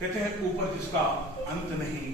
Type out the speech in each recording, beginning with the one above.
कहते हैं ऊपर जिसका अंत नहीं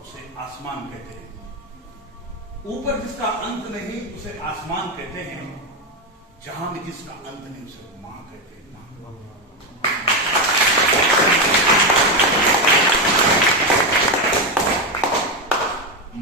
उसे आसमान कहते हैं, ऊपर जिसका अंत नहीं उसे आसमान कहते हैं, जहां में जिसका अंत नहीं उसे मां कहते हैं।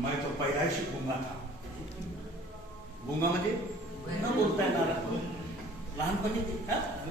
मैं तो पैदाइशी गूंगा था। गूंगा म्हणजे न बोलता येणार, लहानपणी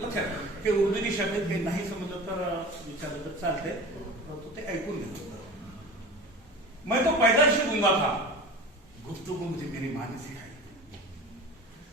लक्षात की उर्दूची शब्द काही नाही समजलं तर विचारलं तर चालते, परंतु ते ऐकून घेत होतं। मैं तो पैदाइशी गूंगा था, गुफ्तगू मुझे मेरी माँ ने सिखाई।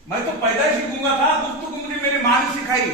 मैं तो पैदाइशी गूंगा था, गुफ्तगू मुझे मेरी माँ ने सिखाई।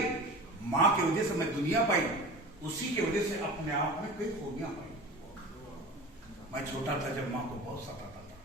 माँ की वजह से मैं दुनिया पाई, उसी की वजह से अपने आप में कई खूबियां पाई। मैं छोटा था जब माँ को बहुत सताता था,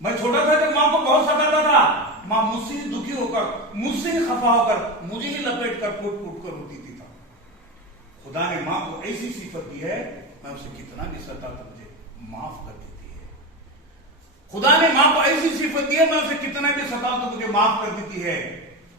मैं छोटा था जब माँ को बहुत सताता था। माँ मुझसे ही दुखी होकर, मुझसे ही खफा होकर, मुझे ही लपेट कर फूट फूट कर रोती थी। खुदा ने माँ को ऐसी सिफत दी है, मैं उसे कितना भी सता तो मुझे माफ कर देती है। खुदा ने माँ को ऐसी सिफत दी है, मैं उसे कितना भी सता तो मुझे माफ कर देती है।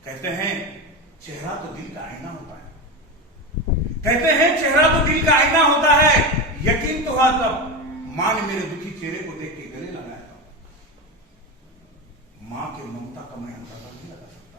कहते हैं चेहरा तो दिल का आईना होता है, कहते हैं चेहरा तो दिल का आईना होता है। यकीन तो हुआ तब माँ ने मेरे दुखी चेहरे को देख के गले लगाया था। माँ के ममता का मैं अंदाजा नहीं लगा सकता,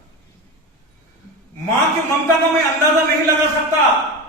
माँ की ममता का मैं अंदाजा नहीं लगा सकता।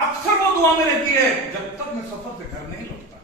अक्सर वो दुआ में रहती है जब तक मैं सफर से घर नहीं लौटता।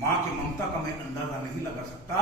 माँ की ममता का मैं अंदाजा नहीं लगा सकता,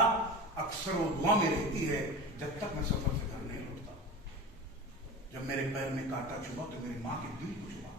अक्सर वो दुआ में रहती है जब तक मैं सफर से घर नहीं लौटता। जब मेरे पैर में कांटा चुभा तो मेरी माँ के दिल को चुभा,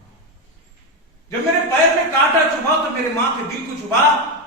जब मेरे पैर में कांटा चुभा तो मेरी माँ के दिल को चुभा।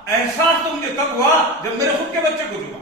एहसास तो मुझे तब हुआ जब मेरे खुद के बच्चे को चुभा।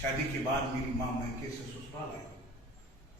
शादी के बाद मेरी माँ मैके से ससुराल आई।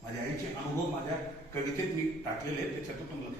माझ्या आईचे अनुभव माझ्या कवितेत मी टाकलेले आहेत, त्याच्यातून तुम्हाला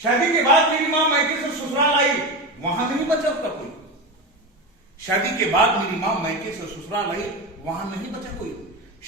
शादी के बाद मेरी माँ मैके से ससुराल आई, वहां नहीं बचा उसका कोई। शादी के बाद मेरी माँ मैके से ससुराल आई, वहां नहीं बचा कोई।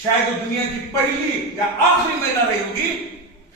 शायद दुनिया की पहली या आखिरी महिला रही होगी,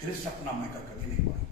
फिर से अपना मैका कभी नहीं पाई,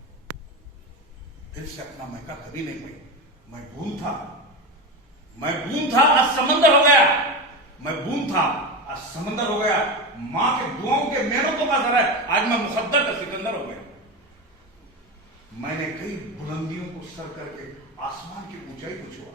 फिर से अपना मैका कभी नहीं पाई। मैं बूंद था, मैं बूंद था, आज समंदर हो गया। मैं बूंद था, आज समंदर हो गया। मां के दुआओं के मेहनतों का असर है, आज मैं मुकद्दर का सिकंदर हो गया। मैंने कई बुलंदियों को सर करके आसमान की ऊंचाई को छुआ,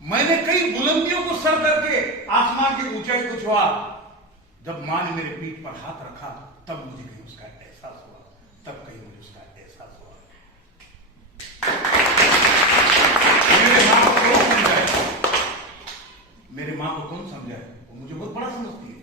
मैंने कई बुलंदियों को सर करके आसमान की ऊंचाई को छुआ। जब मां ने मेरे पीठ पर हाथ रखा तब मुझे कहीं उसका एहसास हुआ, तब कहीं मुझे उसका एहसास हुआ। मेरे मां को कौन समझाए, मेरे मां को कौन समझाए, वो मुझे बहुत बड़ा समझती है।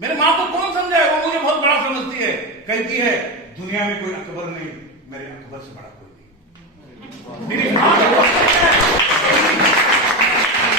मेरे मां को कौन समझाए, वो मुझे बहुत बड़ा समझती है। कहती है दुनिया में कोई अकबर नहीं, मेरे अकबर से बड़ा कोई नहीं। मेरी मां को कौन समझाए,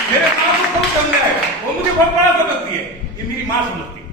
मेरे मां को कौन समझाए, वो मुझे बहुत बड़ा समझती है। ये मेरी मां समझती है।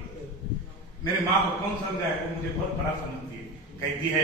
मेरे मां को कौन समझाए, वो मुझे बहुत बड़ा समझती है। कहती है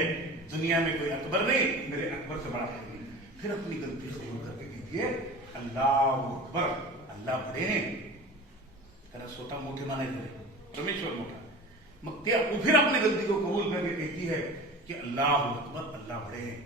दुनिया में कोई अकबर नहीं, मेरे अकबर से बड़ा कोई नहीं। फिर अपनी गलती से करके कहती है अल्लाह अकबर, अल्लाह बरे ने, त्याला स्वतः मोठे मानायचे, परमेश्वर मोठा। मग ते फिर अपनी गलती को कबूल करके कहती है कि अल्लाह अकबर, अल्लाह बड़े हैं।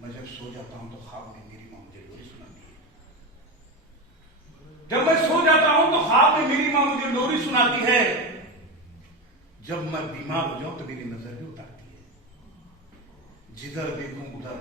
मैं जब सो जाता हूं तो ख्वाब में मेरी मां मुझे लोरी सुनाती है। जब मैं सो जाता हूं तो ख्वाब में मेरी मां मुझे लोरी सुनाती है। जब मैं बीमार हो जाऊं तो मेरी नजर भी उतारती है। जिधर देखूं उधर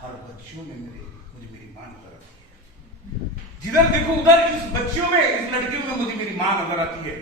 हर बच्चियों में मुझे मेरी मां नजर आती है। जिधर देखूं उधर इस बच्चियों में, इस लड़कियों में मुझे मेरी मां नजर आती है।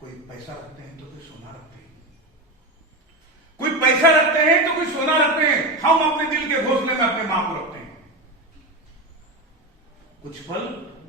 कोई पैसा रखते हैं तो कोई सोना रखते हैं, कोई पैसा रखते हैं तो कोई सोना रखते हैं। हम अपने दिल के घोंसले में अपने मां को रखते हैं। कुछ पल,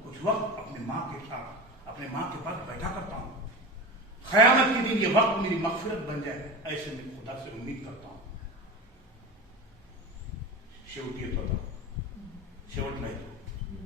कुछ वक्त अपने मां के साथ, अपने मां के पास बैठा करता हूं। क़यामत के दिन ये वक्त मेरी मग़फ़िरत बन जाए, ऐसे मैं खुदा से उम्मीद करता हूं। शेवटी येत होता, शेवटला येतो,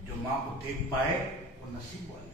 जो मां को देख पाए वो नसीब वाले,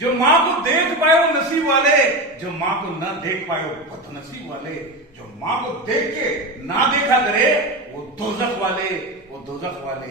जो मां को देख पाए वो नसीब वाले, जो मां को ना देख पाए वो बदनसीब वाले। जो मां को देख के ना देखा करे वो दोज़ख वाले, वो दोज़ख वाले।